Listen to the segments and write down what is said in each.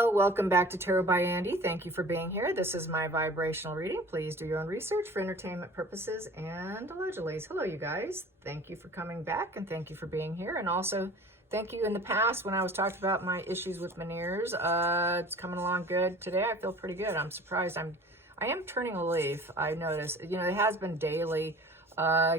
Hello, welcome back to Tarot by Andy. Thank you for being here. This is my vibrational reading. Please do your own research for entertainment purposes and allegedly. Hello, you guys. Thank you for coming back and thank you for being here. And also, thank you in the past when I was talking about my issues with my ears. It's coming along good. Today, I feel pretty good. I'm surprised. I am turning a leaf. I noticed. You know, it has been daily.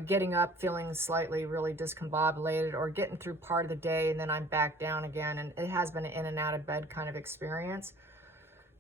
Getting up feeling slightly really discombobulated or getting through part of the day and then I'm back down again, and it has been an in and out of bed kind of experience,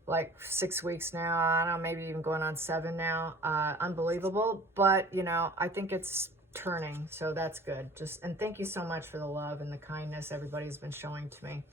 like 6 weeks now. I don't know, maybe even going on 7 now. Unbelievable, but you know, I think it's turning, so that's good. And thank you so much for the love and the kindness everybody's been showing to me.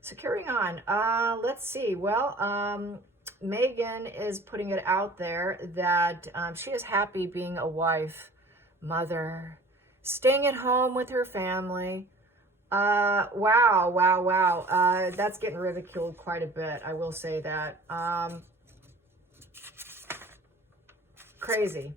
So carrying on, let's see. Well, Meghan is putting it out there that she is happy being a wife, mother, staying at home with her family. Wow. That's getting ridiculed quite a bit. I will say that. Crazy.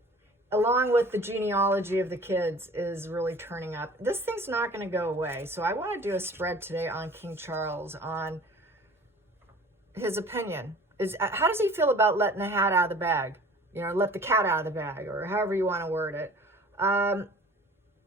Along with the genealogy of the kids is really turning up. This thing's not going to go away. So I want to do a spread today on King Charles, on his opinion. How does he feel about letting the hat out of the bag? You know, let the cat out of the bag, or however you want to word it.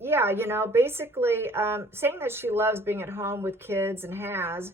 Yeah, you know, basically saying that she loves being at home with kids and has,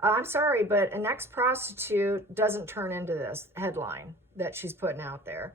I'm sorry, but an ex-prostitute doesn't turn into this headline that she's putting out there.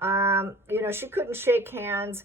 You know, she couldn't shake hands,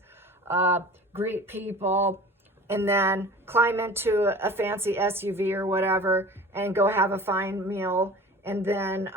greet people, and then climb into a fancy SUV or whatever and go have a fine meal. And then,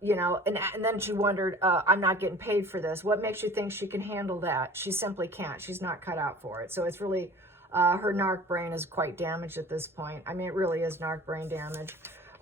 you know, and then she wondered, I'm not getting paid for this. What makes you think she can handle that? She simply can't. She's not cut out for it. So it's really, her narc brain is quite damaged at this point. I mean, it really is narc brain damage.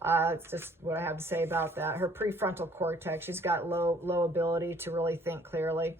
It's just what I have to say about that. Her prefrontal cortex, she's got low ability to really think clearly.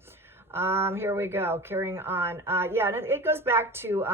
Here we go, carrying on. Yeah, and it goes back to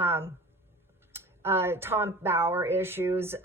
Tom Bauer issues.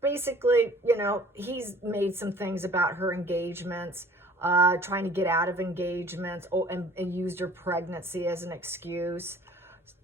Basically, you know, he's made some things about her engagements, trying to get out of engagements, and used her pregnancy as an excuse.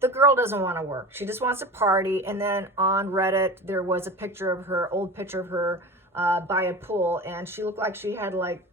The girl doesn't want to work. She just wants to party. And then on Reddit, there was a picture of her, old picture of her by a pool, and she looked like she had like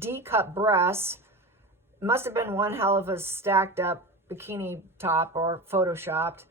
D-cup breasts. Must have been one hell of a stacked up bikini top or photoshopped,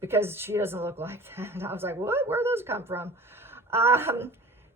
because she doesn't look like that. I was like, what? Where those come from?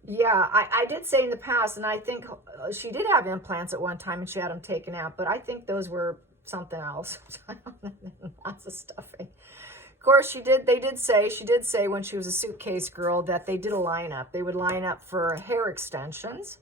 Yeah, I did say in the past, and I think she did have implants at one time and she had them taken out, but I think those were something else. Lots of stuffing. Of course, she did say when she was a suitcase girl that they did a lineup. They would line up for hair extensions.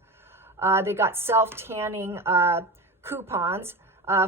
They got self-tanning coupons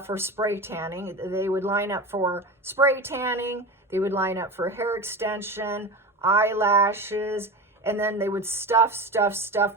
for spray tanning. They would line up for spray tanning. They would line up for hair extension, eyelashes, and then they would stuff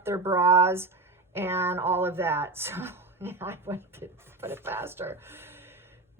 their bras and all of that. So, yeah, I went put it past her.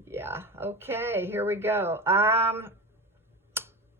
Yeah, okay, here we go.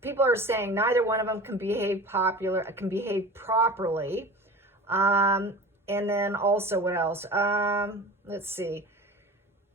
People are saying neither one of them can behave properly. And then also, what else? Let's see.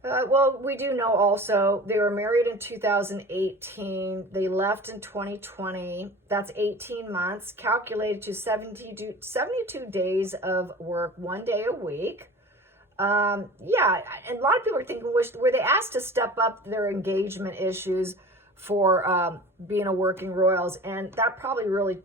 Well, we do know also they were married in 2018. They left in 2020. That's 18 months, calculated to 72 days of work, 1 day a week. Yeah, and a lot of people are thinking, were they asked to step up their engagement issues for being a working royals? And that probably really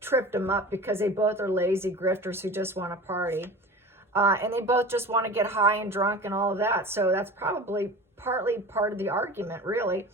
tripped them up, because they both are lazy grifters who just want to party. And they both just want to get high and drunk and all of that. So that's probably partly part of the argument, really.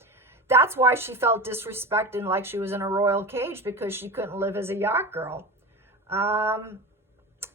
That's why she felt disrespected, like she was in a royal cage, because she couldn't live as a yacht girl.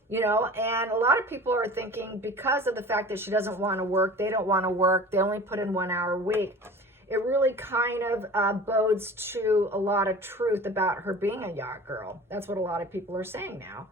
You know, and a lot of people are thinking because of the fact that she doesn't want to work, they don't want to work, they only put in 1 hour a week. It really kind of bodes to a lot of truth about her being a yacht girl. That's what a lot of people are saying now.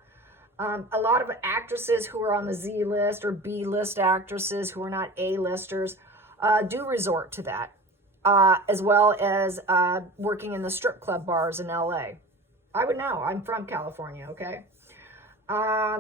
A lot of actresses who are on the Z list or B list actresses who are not A-listers do resort to that, as well as working in the strip club bars in LA. I would know. I'm from California, okay?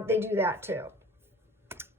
They do that too.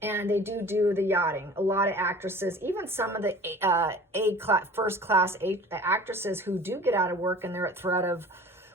And they do the yachting. A lot of actresses, even some of the first class actresses who do get out of work and they're at threat of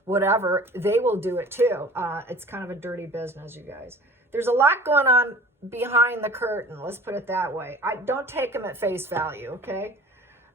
whatever, they will do it too. It's kind of a dirty business, you guys. There's a lot going on behind the curtain. Let's put it that way. Don't take them at face value, okay?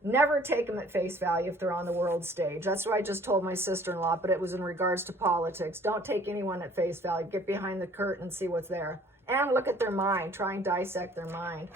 Never take them at face value if they're on the world stage. That's what I just told my sister-in-law, but it was in regards to politics. Don't take anyone at face value. Get behind the curtain and see what's there. And look at their mind. Try and dissect their mind.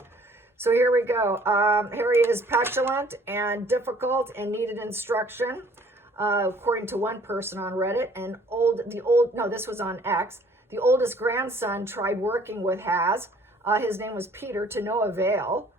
So here we go. Harry is petulant and difficult and needed instruction, according to one person on Reddit. And this was on X. The oldest grandson tried working with Has. His name was Peter, to no avail.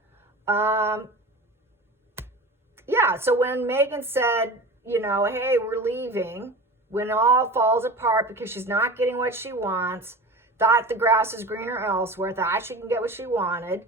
Yeah, so when Meghan said, hey, we're leaving, when it all falls apart because she's not getting what she wants, thought the grass is greener elsewhere, thought she can get what she wanted,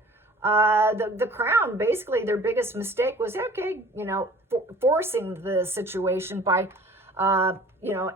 the Crown, basically their biggest mistake was, forcing the situation by,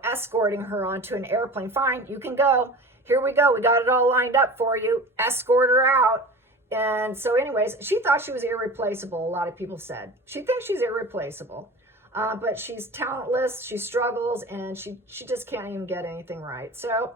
escorting her onto an airplane. Fine, you can go. Here we go. We got it all lined up for you. Escort her out. And so anyways, she thought she was irreplaceable, a lot of people said. She thinks she's irreplaceable, but she's talentless, she struggles, and she just can't even get anything right. So,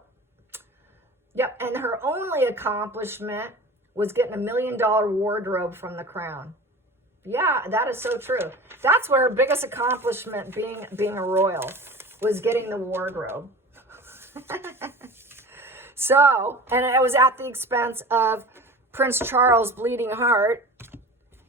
yep, and her only accomplishment was getting $1 million wardrobe from the Crown. Yeah, that is so true. That's what her biggest accomplishment being a royal was, getting the wardrobe. So, and it was at the expense of Prince Charles' bleeding heart,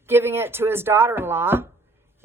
giving it to his daughter-in-law,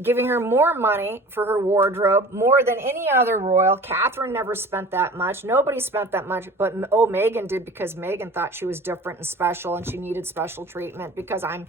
giving her more money for her wardrobe, more than any other royal. Catherine never spent that much. Nobody spent that much, but Meghan did, because Meghan thought she was different and special, and she needed special treatment because I'm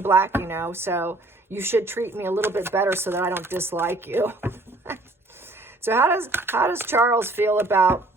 black, so you should treat me a little bit better so that I don't dislike you. So how does Charles feel about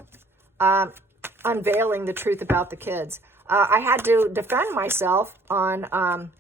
unveiling the truth about the kids? I had to defend myself on,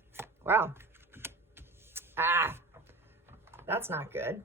that's not good.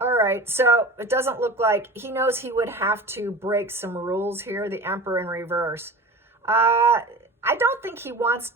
All right, so it doesn't look like he knows he would have to break some rules here, the Emperor in reverse. I don't think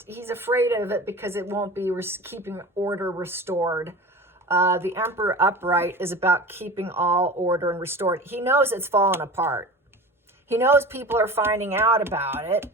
he's afraid of it because it won't be keeping order restored. The Emperor upright is about keeping all order and restored. He knows it's fallen apart. He knows people are finding out about it.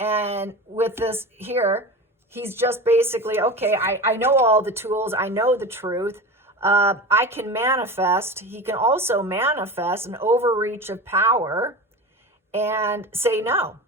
And with this here, he's just basically, okay, I know all the tools. I know the truth. I can manifest. He can also manifest an overreach of power and say, no,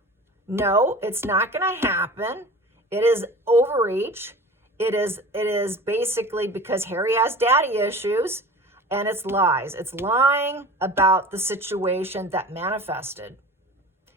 it's not going to happen. It is overreach. It is basically because Harry has daddy issues, and it's lies. It's lying about the situation that manifested.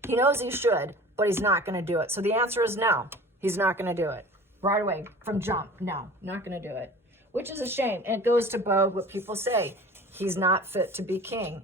He knows he should, but he's not going to do it. So the answer is no. He's not going to do it. Right away, from jump. No, not going to do it. Which is a shame. And it goes to bode what people say. He's not fit to be king.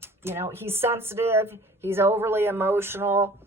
He's sensitive. He's overly emotional.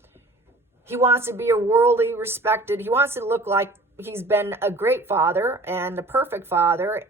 He wants to be a worldly respected. He wants to look like he's been a great father and the perfect father,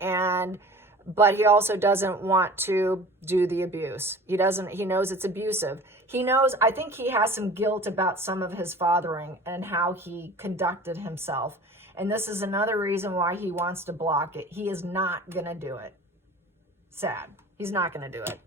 but he also doesn't want to do the abuse. He knows it's abusive. I think he has some guilt about some of his fathering and how he conducted himself. And this is another reason why he wants to block it. He is not going to do it. Sad. He's not going to do it.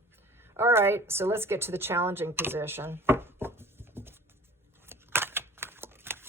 All right, so let's get to the challenging position.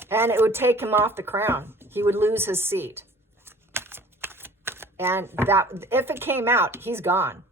And it would take him off the crown. He would lose his seat. And that, if it came out, he's gone.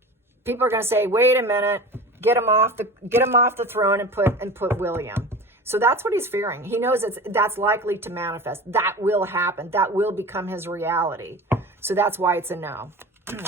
People are going to say, "Wait a minute, get him off the throne and put William." So that's what he's fearing. He knows that's likely to manifest. That will happen. That will become his reality. So that's why it's a no.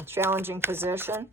Challenging position.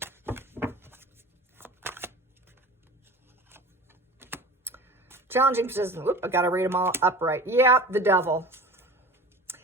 Challenging position. Whoop, I got to read them all upright. Yep, the devil.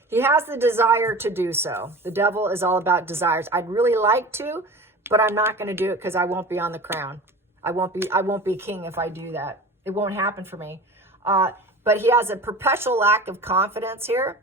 He has the desire to do so. The devil is all about desires. I'd really like to, but I'm not going to do it because I won't be on the crown. I won't be king if I do that. It won't happen for me. But he has a perpetual lack of confidence here.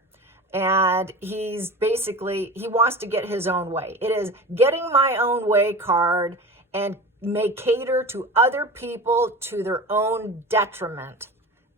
And he wants to get his own way. It is getting my own way card and may cater to other people to their own detriment.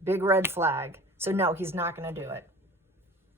Big red flag. So no, he's not going to do it.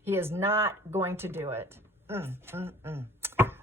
He is not going to do it.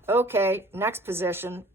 Okay, next position,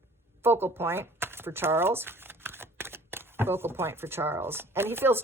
focal point for Charles. Focal point for Charles. And he feels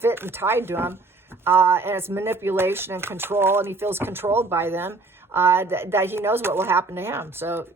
fit and tied to him. And it's manipulation and control, and he feels controlled by them, that he knows what will happen to him. So,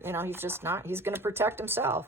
he's going to protect himself.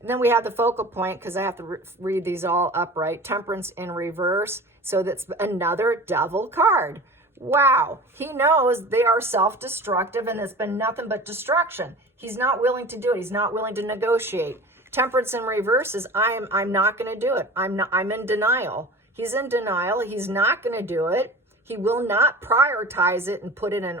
And then we have the focal point, because I have to read these all upright. Temperance in reverse. So that's another devil card. Wow. He knows they are self-destructive, and it's been nothing but destruction. He's not willing to do it. He's not willing to negotiate. Temperance in reverse is I'm not going to do it. I'm in denial. He's in denial. He's not going to do it. He will not prioritize it and put it in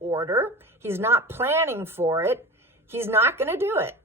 order. He's not planning for it. He's not going to do it.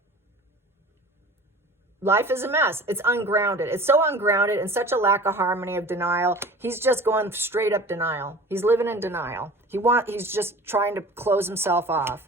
Life is a mess. It's ungrounded. It's so ungrounded and such a lack of harmony of denial. He's just going straight up denial. He's living in denial. He's just trying to close himself off.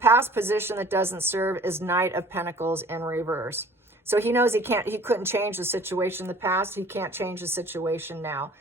Past position that doesn't serve is Knight of Pentacles in reverse. So he knows he couldn't change the situation in the past. He can't change the situation now.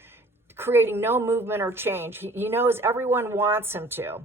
Creating no movement or change. He knows everyone wants him to.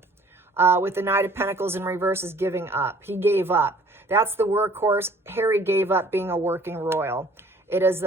With the Knight of Pentacles in reverse is giving up. He gave up. That's the workhorse. Harry gave up being a working royal. It is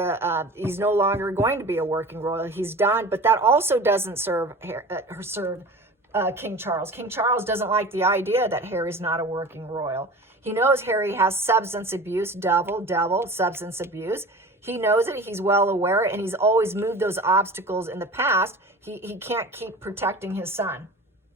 he's no longer going to be a working royal. He's done, but that also doesn't serve King Charles. King Charles doesn't like the idea that Harry's not a working royal. He knows Harry has substance abuse, devil, substance abuse. He knows it. He's well aware, and he's always moved those obstacles in the past. He can't keep protecting his son,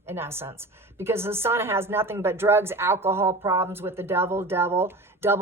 in essence, because his son has nothing but drugs, alcohol problems with the double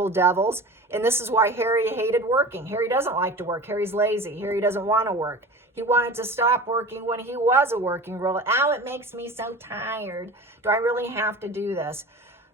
devils. And this is why Harry hated working. Harry doesn't like to work. Harry's lazy. Harry doesn't want to work. He wanted to stop working when he was a working royal. Ow, it makes me so tired. Do I really have to do this?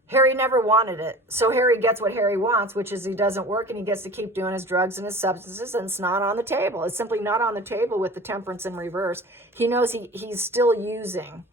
Harry never wanted it. So Harry gets what Harry wants, which is he doesn't work and he gets to keep doing his drugs and his substances, and it's not on the table. It's simply not on the table with the temperance in reverse. He knows he's still using.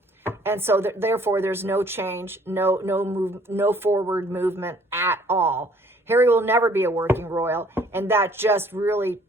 And so therefore there's no change, no forward movement at all. Harry will never be a working royal, and that just really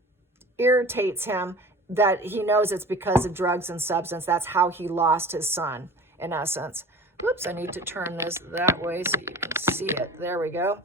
irritates him, that he knows it's because of drugs and substance. That's how he lost his son, in essence. Oops, I need to turn this that way so you can see it. There we go.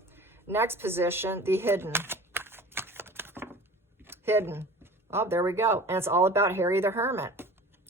Next position, the hidden. Hidden. Oh, there we go. And it's all about Harry the Hermit.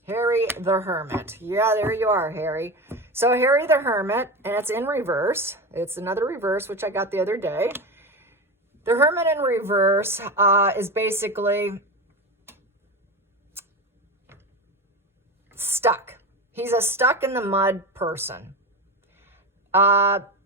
Harry the Hermit. Yeah, there you are, Harry. So Harry the Hermit, and it's in reverse. It's another reverse, which I got the other day. The Hermit in reverse is basically stuck. He's a stuck in the mud person.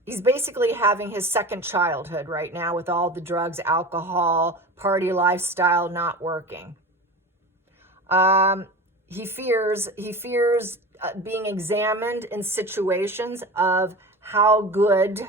He's basically having his second childhood right now with all the drugs, alcohol, party lifestyle not working. He fears being examined in situations of how good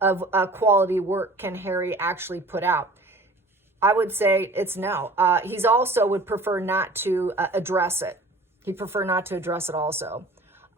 of quality work can Harry actually put out. I would say it's no. He's also would prefer not to address it. He'd prefer not to address it also.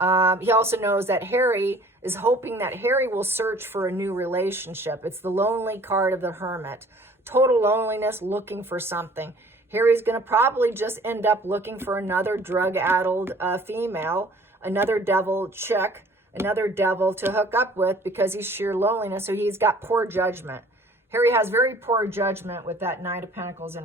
He also knows that Harry is hoping that Harry will search for a new relationship. It's the lonely card of the Hermit. Total loneliness, looking for something. Harry's going to probably just end up looking for another drug-addled female, another devil chick, another devil to hook up with because he's sheer loneliness. So he's got poor judgment. Harry has very poor judgment with that Knight of Pentacles in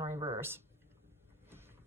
reverse.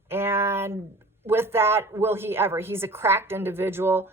And with that, will he ever? He's a cracked individual.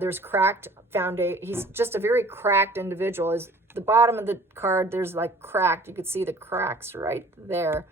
There's cracked foundation. He's just a very cracked individual. Is the bottom of the card, there's like cracked. You could see the cracks right there.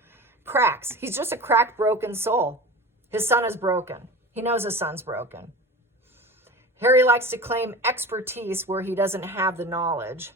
Cracks. He's just a cracked, broken soul. His son is broken. He knows his son's broken. Harry likes to claim expertise where he doesn't have the knowledge.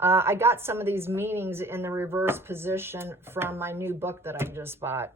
I got some of these meanings in the reverse position from my new book that I just bought.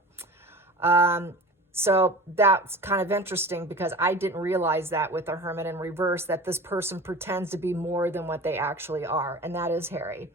So that's kind of interesting because I didn't realize that with the Hermit in reverse, that this person pretends to be more than what they actually are. And that is Harry.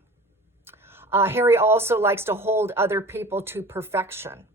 Harry also likes to hold other people to perfection.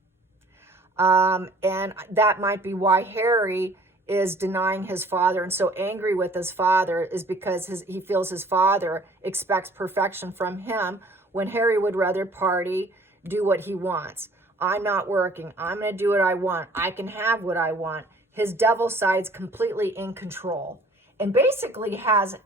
And that might be why Harry is denying his father and so angry with his father, is because he feels his father expects perfection from him when Harry would rather party, do what he wants. I'm not working. I'm going to do what I want. I can have what I want. His devil side's completely in control and basically has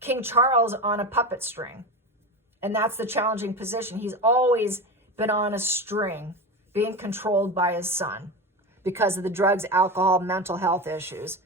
King Charles on a puppet string. And that's the challenging position. He's always been on a string, being controlled by his son because of the drugs, alcohol, mental health issues.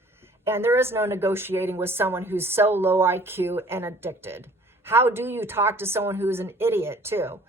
And there is no negotiating with someone who's so low IQ and addicted. How do you talk to someone who's an idiot too?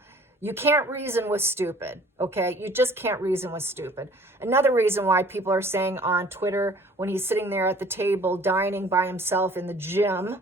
You can't reason with stupid, okay? You just can't reason with stupid. Another reason why people are saying on Twitter when he's sitting there at the table dining by himself in the gym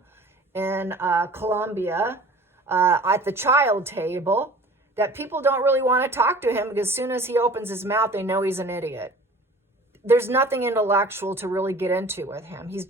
in Colombia, at the child table, that people don't really want to talk to him because as soon as he opens his mouth, they know he's an idiot. There's nothing intellectual to really get into with him. He's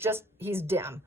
dim.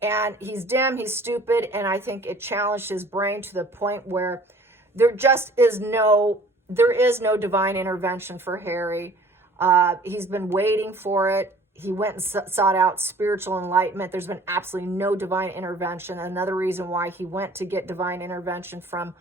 And he's dim, he's stupid, and I think it challenged his brain to the point where there is no divine intervention for Harry. He's been waiting for it. He went and sought out spiritual enlightenment. There's been absolutely no divine intervention. Another reason why he went to get divine intervention from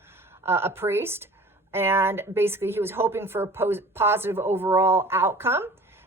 a priest. And basically he was hoping for a positive overall outcome,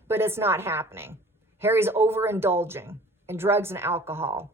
but it's not happening. Harry's overindulging in drugs and alcohol.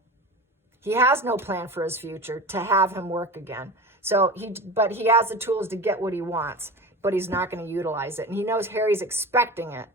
He has no plan for his future to have him work again. But he has the tools to get what he wants, but he's not going to utilize it. And he knows Harry's expecting it.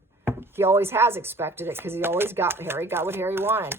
He always has expected it because Harry got what Harry wanted.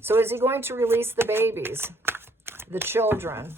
So is he going to release the babies? The children.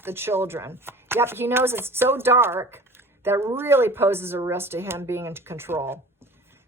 Yep, he knows it's so dark that really poses a risk to him being in control.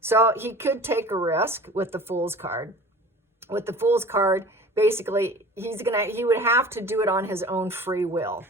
So he could take a risk with the Fool's card. With the Fool's card, basically, he would have to do it on his own free will.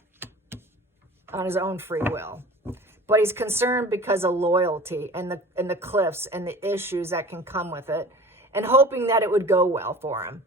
But he's concerned because of loyalty and the cliffs and the issues that can come with it, and hoping that it would go well for him.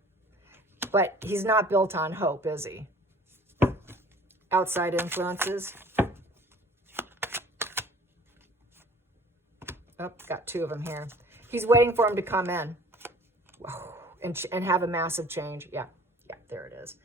But he's not built on hope, is he? Outside influences. Oh, got two of them here. He's waiting for him to come in. Whoa. And have a massive change. Yeah, there it is.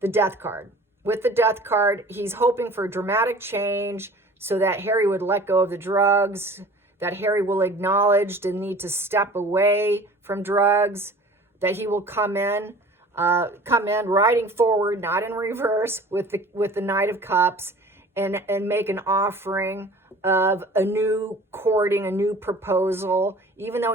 The Death card. With the Death card, he's hoping for a dramatic change so that Harry would let go of the drugs, that Harry will acknowledge the need to step away from drugs, that he will come in riding forward, not in reverse, with the Knight of Cups, and make an offering of a new courting, a new proposal, even though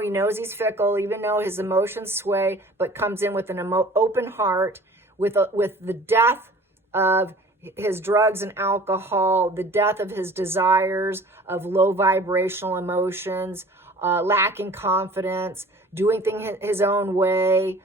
he knows he's fickle, even though his emotions sway, but comes in with an open heart, with the death of his drugs and alcohol, the death of his desires, of low vibrational emotions, lacking confidence, doing things his own way,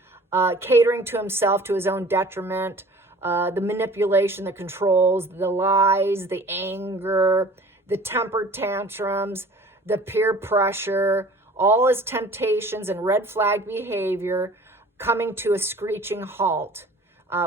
catering to himself to his own detriment, the manipulation, the controls, the lies, the anger, the temper tantrums, the peer pressure, all his temptations and red flag behavior coming to a screeching halt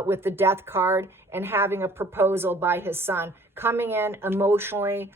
with the Death card, and having a proposal by his son, coming in emotionally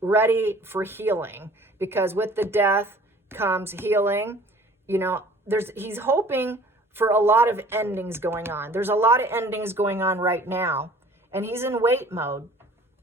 ready for healing, because with the Death comes healing. He's hoping for a lot of endings going on. There's a lot of endings going on right now, and he's in wait mode.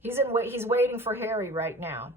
He's waiting for Harry right now,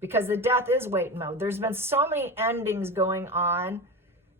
because the Death is wait mode. There's been so many endings going on.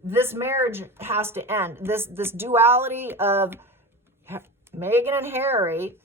This marriage has to end. This duality of Meghan and Harry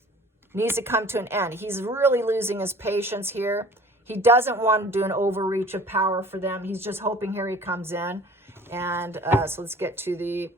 needs to come to an end. He's really losing his patience here. He doesn't want to do an overreach of power for them. He's just hoping Harry comes in. And so let's get to the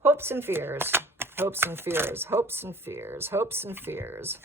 hopes and fears. Hopes and fears. Hopes and fears. Hopes and fears.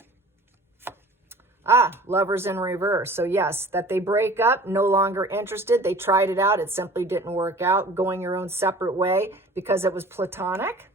Lovers in reverse. So yes, that they break up, no longer interested. They tried it out. It simply didn't work out. Going your own separate way because it was platonic.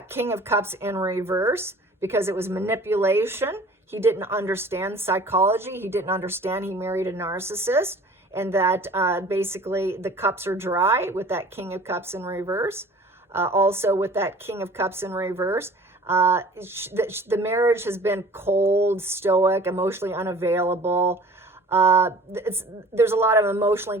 King of Cups in reverse because it was manipulation. He didn't understand psychology. He didn't understand he married a narcissist, and that basically the cups are dry with that King of Cups in reverse. Also with that King of Cups in reverse, the marriage has been cold, stoic, emotionally unavailable. There's a lot of emotionally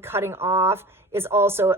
cutting off. It's also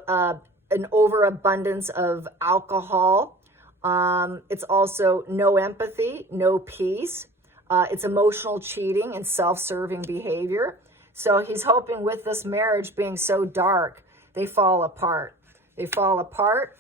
an overabundance of alcohol. It's also no empathy, no peace. It's emotional cheating and self-serving behavior. So he's hoping with this marriage being so dark, they fall apart. They fall apart.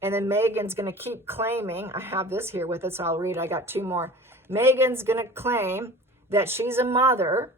And then Meghan's going to keep claiming, I have this here with it, so I'll read it. I got two more. Meghan's going to claim that she's a mother.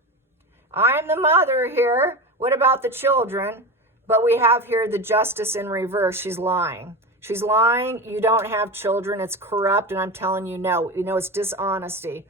I'm the mother here. What about the children? But we have here the justice in reverse. She's lying. She's lying. You don't have children. It's corrupt. And I'm telling you, no. You know, it's dishonesty.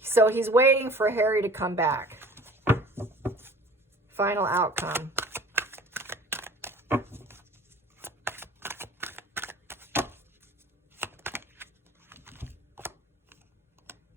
So he's waiting for Harry to come back. Final outcome.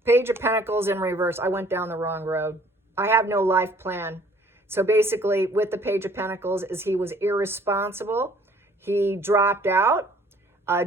Page of Pentacles in reverse. I went down the wrong road. I have no life plan. So basically, with the Page of Pentacles, is he was irresponsible. He dropped out,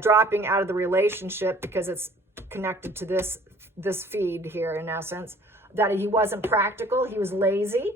dropping out of the relationship because it's connected to this feed here, in essence, that he wasn't practical. He was lazy,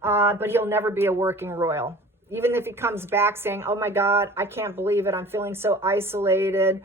but he'll never be a working royal. Even if he comes back saying, oh my God, I can't believe it. I'm feeling so isolated.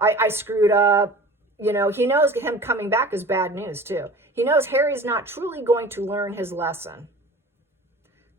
I screwed up. You know, he knows him coming back is bad news too. He knows Harry's not truly going to learn his lesson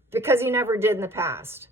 because he never did in the past.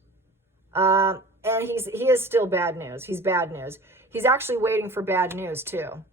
And he is still bad news. He's bad news. He's actually waiting for bad news too.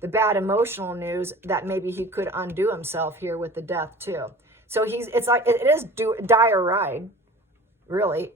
The bad emotional news that maybe he could undo himself here with the death too. So it's like, it is dire ride, really.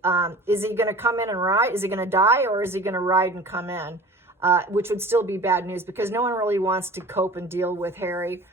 Is he going to come in and ride? Is he going to die, or is he going to ride and come in? Which would still be bad news because no one really wants to cope and deal with Harry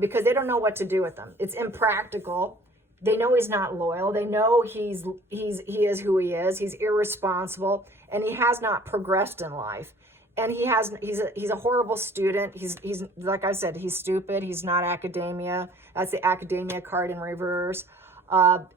because they don't know what to do with him. It's impractical. They know he's not loyal. They know he is who he is. He's irresponsible, and he has not progressed in life. And he's a horrible student. He's like I said, he's stupid. He's not academia. That's the academia card in reverse.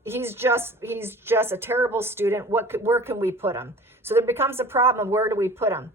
He's just a terrible student. Where can we put him? So there becomes a problem of where do we put him?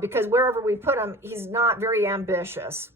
Because wherever we put him, he's not very ambitious.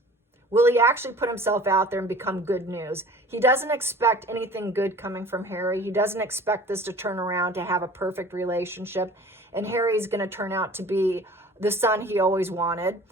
Will he actually put himself out there and become good news? He doesn't expect anything good coming from Harry. He doesn't expect this to turn around to have a perfect relationship. And Harry's going to turn out to be the son he always wanted.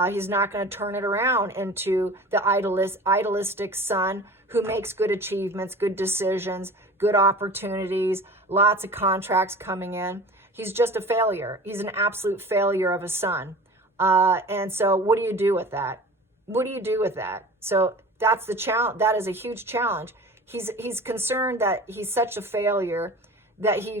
He's not going to turn it around into the idealistic son who makes good achievements, good decisions, good opportunities, lots of contracts coming in. He's just a failure. He's an absolute failure of a son. And so what do you do with that? What do you do with that? So that's the challenge. That is a huge challenge. He's concerned that he's such a failure that he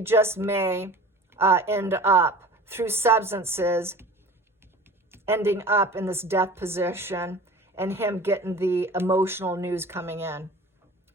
just may end up through substances, ending up in this death position and him getting the emotional news coming in.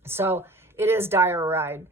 So it is dire ride.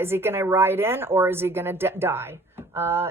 Is he going to ride in, or is he going to die?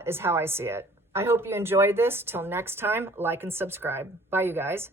Is how I see it. I hope you enjoyed this. Till next time, like and subscribe. Bye, you guys.